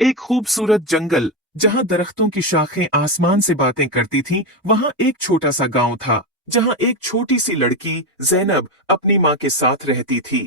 एक खूबसूरत जंगल जहां दरख्तों की शाखें आसमान से बातें करती थीं, वहां एक छोटा सा गांव था जहां एक छोटी सी लड़की जैनब अपनी माँ के साथ रहती थी।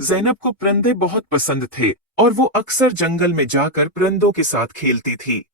जैनब को परिंदे बहुत पसंद थे और वो अक्सर जंगल में जाकर परिंदों के साथ खेलती थी।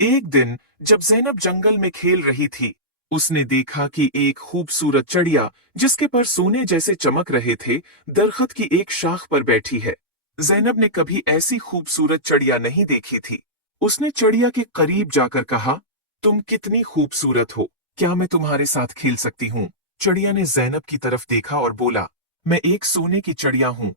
एक दिन जब जैनब जंगल में खेल रही थी, उसने देखा कि एक खूबसूरत चिड़िया जिसके पर सोने जैसे चमक रहे थे, दरख्त की एक शाख पर बैठी है। जैनब ने कभी ऐसी खूबसूरत चिड़िया नहीं देखी थी। उसने चिड़िया के करीब जाकर कहा, तुम कितनी खूबसूरत हो, क्या मैं तुम्हारे साथ खेल सकती हूँ? चिड़िया ने जैनब की तरफ देखा और बोला, मैं एक सोने की चिड़िया हूँ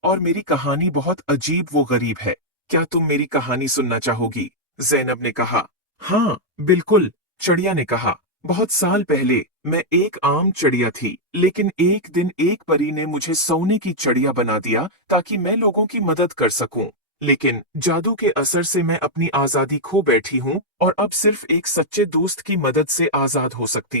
और मेरी कहानी बहुत अजीब व गरीब है। क्या तुम मेरी कहानी सुनना चाहोगी? जैनब ने कहा, हाँ, बिल्कुल। चिड़िया ने कहा, बहुत साल पहले मैं एक आम चिड़िया थी, लेकिन एक दिन एक परी ने मुझे सोने की चिड़िया बना दिया ताकि मैं लोगों की मदद कर सकूं। लेकिन जादू के असर से मैं अपनी आजादी खो बैठी हूँ और अब सिर्फ एक सच्चे दोस्त की मदद से आजाद हो सकती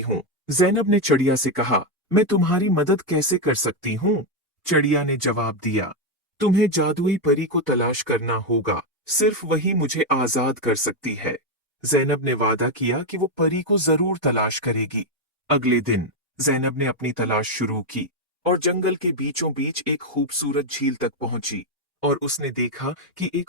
हूँ। जैनब ने चिड़िया से कहा, मैं तुम्हारी मदद कैसे कर सकती हूँ? चिड़िया ने जवाब दिया, तुम्हें जादुई परी को तलाश करना होगा, सिर्फ वही मुझे आजाद कर सकती है। जैनब ने वादा किया कि वो परी को जरूर तलाश करेगी। अगले दिन जैनब ने अपनी तलाश शुरू की और जंगल के बीचों बीच एक खूबसूरत झील तक पहुंची और उसने देखा कि एक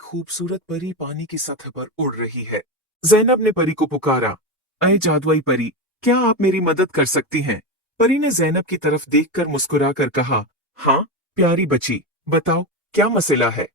खूबसूरत परी पानी की सतह पर उड़ रही है। जैनब ने परी को पुकारा, अय जादुई परी, क्या आप मेरी मदद कर सकती हैं? परी ने जैनब की तरफ देखकर मुस्कुराकर कहा, हाँ, प्यारी बच्ची, बताओ क्या मसला है?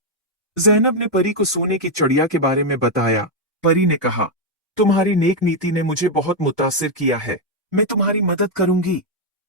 जैनब ने परी को सोने की चिड़िया के बारे में बताया। परी ने कहा, तुम्हारी नेक नीति ने मुझे बहुत मुतासिर किया है, मैं तुम्हारी मदद करूंगी।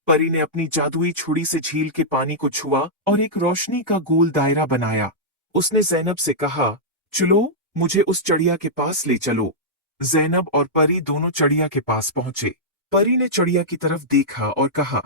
परी ने अपनी जादुई छुरी से झील के पानी को छुआ और एक रोशनी का गोल दायरा बनाया। उसने जैनब से कहा, चलो, मुझे उस चिड़िया के पास ले चलो। जैनब और परी दोनों चिड़िया के पास पहुंचे। परी ने चिड़िया की तरफ देखा और कहा,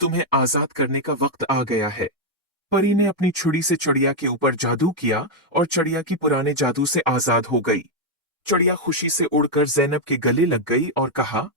तुम्हें आजाद करने का वक्त आ गया है। परी ने अपनी छुरी से चिड़िया के ऊपर जादू किया और चिड़िया की पुराने जादू से आजाद हो गई। चिड़िया खुशी से उड़कर जैनब के गले लग गई और कहा,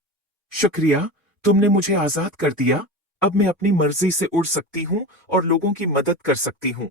शुक्रिया, तुमने मुझे आजाद कर दिया। अब मैं अपनी मर्जी से उड़ सकती हूँ और लोगों की मदद कर सकती हूँ।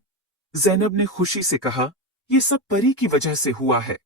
जैनब ने खुशी से कहा, ये सब परी की वजह से हुआ है।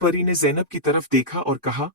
परी ने जैनब की तरफ देखा और कहा,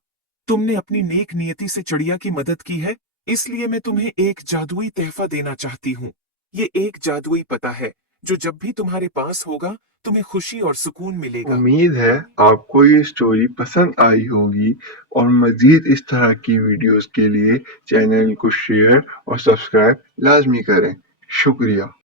तुमने अपनी नेक नियति से चिड़िया की मदद की है, इसलिए मैं तुम्हें एक जादुई तोहफा देना चाहती हूँ। ये एक जादुई पता है जो जब भी तुम्हारे पास होगा, तुम्हें खुशी और सुकून मिलेगा। उम्मीद है आपको ये स्टोरी पसंद आई होगी और मज़ीद इस तरह की वीडियोस के लिए चैनल को शेयर और सब्सक्राइब लाज़मी करें। शुक्रिया।